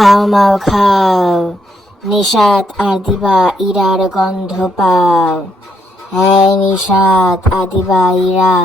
খাও মাও খাও, নিশাত আর দিবা ইরার গন্ধ পাও। হ্যাঁ নিশাত আদিবা ইরা,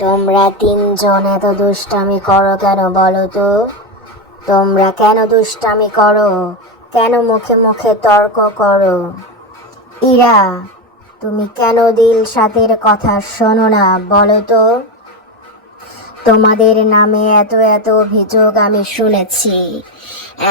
তোমরা তিনজন এত দুষ্টামি করো কেন বলো তো? তোমরা কেন দুষ্টামি করো? কেন মুখে মুখে তর্ক করো? ইরা, তুমি কেন দিলশাতের কথা শোনো না বলো তো? তোমাদের নামে এত এত অভিযোগ আমি শুনেছি।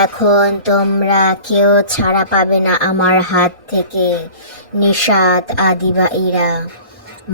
এখন তোমরা কেউ ছাড়া পাবে না আমার হাত থেকে। নিশাত আদিবা ইরা,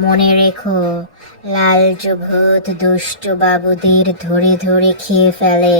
মনে রেখো, লালচু ভূত দুষ্টু বাবুদের ধরে ধরে খেয়ে ফেলে।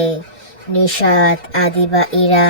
নিশাত আদিবা ইরা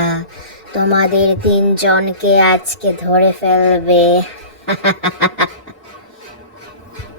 তোমাদের তিনজনকে আজকে ধরে ফেলবে।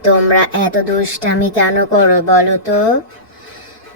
তোমরা এত দুষ্টামি কেন করো বলো তো?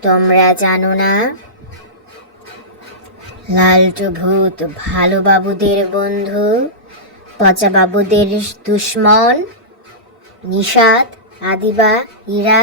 তোমরা জানো না লালটু ভূত ভালো বাবুদের বন্ধু, পচা বাবুদের দুশ্মন। নিশাত আদিবা ইরা,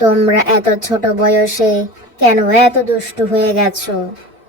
তোমরা এত ছোট বয়সে কেন এত দুষ্টু হয়ে গেছো?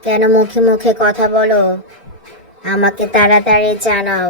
কেন মুখে মুখে কথা বলো? আমাকে তাড়াতাড়ি জানাও।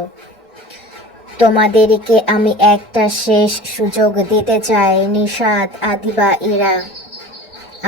তোমাদেরকে আমি একটা শেষ সুযোগ দিতে চাই নিশাত আদিবা ইরা।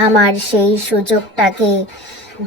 আমার সেই সুযোগটাকে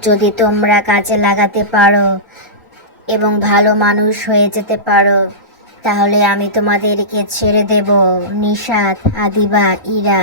যদি তোমরা কাজে লাগাতে পারো এবং ভালো মানুষ হয়ে যেতে পারো, তাহলে আমি তোমাদেরকে ছেড়ে দেব নিশাত আদিবা ইরা।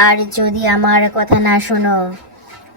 আর যদি আমার কথা না শোনো,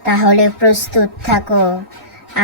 তাহলে প্রস্তুত থাকো,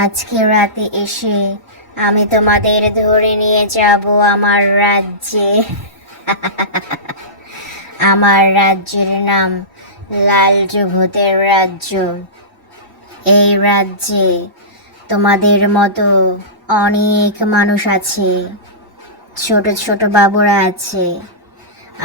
আজকে রাতে এসে আমি তোমাদের ধরে নিয়ে যাব আমার রাজ্যে। আমার রাজ্যের নাম লালচু ভূতের রাজ্য। এই রাজ্যে তোমাদের মতো অনেক মানুষ আছে, ছোট ছোট বাবুরা আছে।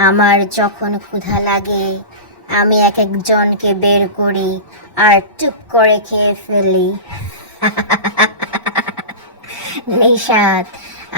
আমার যখন ক্ষুধা লাগে, আমি এক একজনকে বের করি আর চুপ করে খেয়ে ফেলি। নিশাত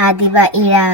আদিবা ইরা,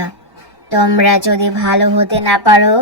তোমরা যদি ভালো হতে না পারো,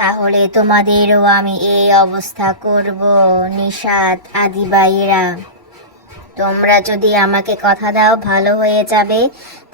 তাহলে তোমাদেরও আমি এই অবস্থা করব। নিশাত আদিবা ইরা, তোমরা যদি আমাকে কথা দাও ভালো হয়ে যাবে,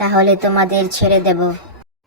তাহলে তোমাদের ছেড়ে দেব।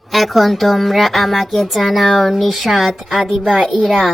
এখন তোমরা আমাকে জানাও নিশাত আদিবা ইরা,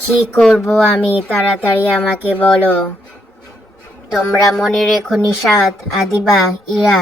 কি করব আমি? তাড়াতাড়ি আমাকে বলো। তোমরা মনে রেখো নিশাত আদিবা ইরা,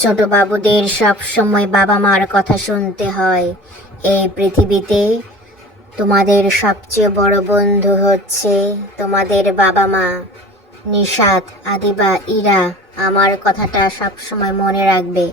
ছোট বাবুদের সব সময় বাবা মার কথা শুনতে হয়। এই পৃথিবীতে তোমাদের সবচেয়ে বড় বন্ধু হচ্ছে তোমাদের বাবা মা। নিশাত আদিবা ইরা, আমার কথাটা সব সময় মনে রাখবে।